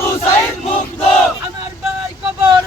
আবু সাইদ মুগ্ধ। আমার ভাই কবর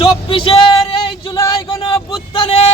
24-এর এই জুলাই গণঅভ্যুত্থানে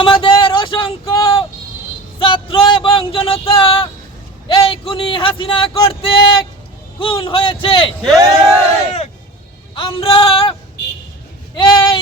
আমাদের অসংখ্য ছাত্র এবং জনতা এই খুনি হাসিনা কর্তৃক খুন হয়েছে। আমরা এই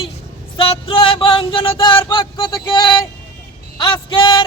ছাত্র এবং জনতার পক্ষ থেকে আজকের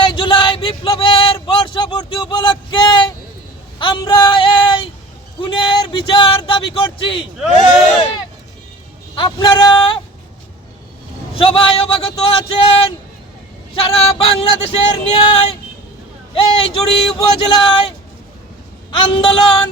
এই জুলাই বিপ্লবের বর্ষপূর্তি উপলক্ষে আমরা এই খুনের বিচার দাবি করছি। আপনারা সবাই অবগত আছেন, সারা বাংলাদেশের ন্যায় এই জুড়ি উপজেলায় আন্দোলন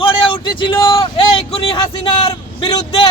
গড়ে উঠেছিল এই খুনি হাসিনার বিরুদ্ধে।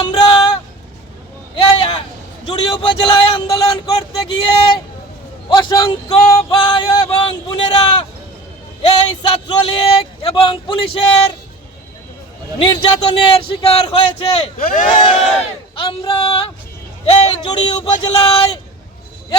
আমরা এই জুড়ি উপজেলায় আন্দোলন করতে গিয়ে অসংখ্য ভাই এবং বোনেরা এই ছাত্রলীগ এবং পুলিশের নির্যাতনের শিকার হয়েছে। আমরা এই জুড়ি উপজেলায়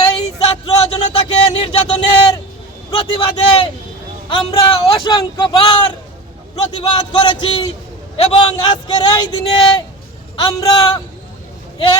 এই ছাত্র জনতাকে নির্যাতনের প্রতিবাদে আমরা অসংখ্যবার প্রতিবাদ করেছি এবং আজকের এই দিনে আমরা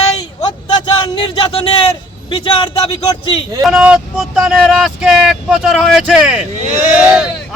এই অত্যাচার নির্যাতনের বিচার দাবি করছি। গণঅভ্যুত্থানের আজকে 1 বছর হয়েছে।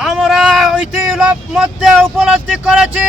আমরা ইতিমধ্যে উপলব্ধি করেছি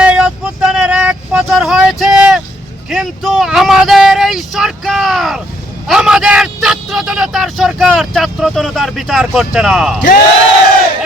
এই অভ্যুত্থানের 1 বছর হয়েছে, কিন্তু আমাদের এই সরকার, আমাদের ছাত্র জনতার সরকার ছাত্র জনতার বিচার করছে না।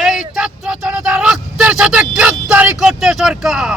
এই ছাত্র জনতার রক্তের সাথে গ্রেফতারি করছে সরকার।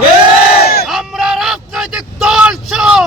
আমরা রাজনৈতিক দল সহ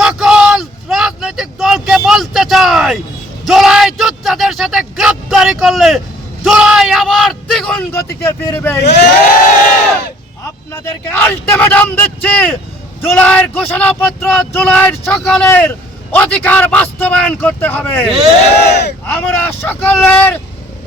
সকল রাজনৈতিক দলকে বলতে চাই, জুলাই যোদ্ধাদের সাথে গ্রেফতারি করলে জুলাই আবার দ্বিগুণ গতিতে ফিরবে। আপনাদেরকে আলটিমেটাম দিচ্ছি, জুলাইয়ের ঘোষণাপত্র, জুলাইয়ের সকলের অধিকার বাস্তবায়ন করতে হবে। আমরা সকলের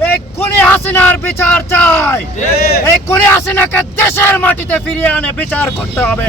এই খুনি হাসিনার বিচার চাই। এই খুনি হাসিনাকে দেশের মাটিতে ফিরিয়ে আনে বিচার করতে হবে।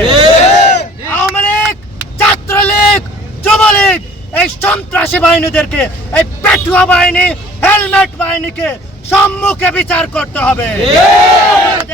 আওয়ামী লীগ, ছাত্রলীগ, যুবলীগ, এই সন্ত্রাসী বাহিনীদেরকে, এই পেটুয়া বাহিনী, হেলমেট বাহিনীকে সম্মুখে বিচার করতে হবে।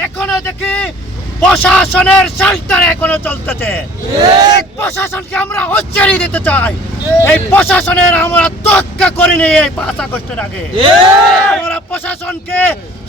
এখনো দেখি প্রশাসনের শেল্টার এখনো চলতেছে। এই প্রশাসনকে আমরা হুঁশিয়ারি দিতে চাই, এই প্রশাসনের আমরা তোয়াক্কা করিনি এই 5 আগস্টের আগে। আমরা প্রশাসনকে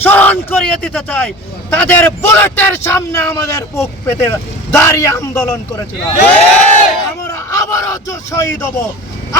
স্মরণ করিয়ে দিতে চাই, তাদের বুলেটের সামনে আমাদের বুক পেতে দাঁড়িয়ে আন্দোলন করেছিল। আমরা আবারও শহীদ হব,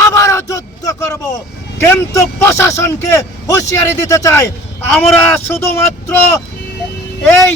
আবারও যুদ্ধ করব, কিন্তু প্রশাসনকে হুঁশিয়ারি দিতে চাই, আমরা শুধুমাত্র এই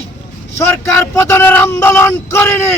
সরকার পতনের আন্দোলন করিনি,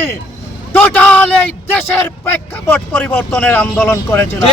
টোটাল এই দেশের প্রেক্ষাপট পরিবর্তনের আন্দোলন করেছিলাম।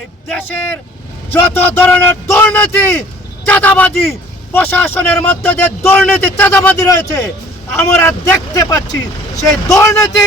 এই দেশের যত ধরনের দুর্নীতি, চাঁদাবাজি, প্রশাসনের মধ্যে যে দুর্নীতি, চাঁদাবাজি রয়েছে আমরা দেখতে পাচ্ছি, সেই দুর্নীতি,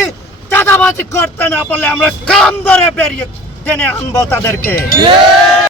চাঁদাবাজি করতে না পারলে আমরা কাম ধরে বেরিয়ে টেনে আনবো তাদেরকে।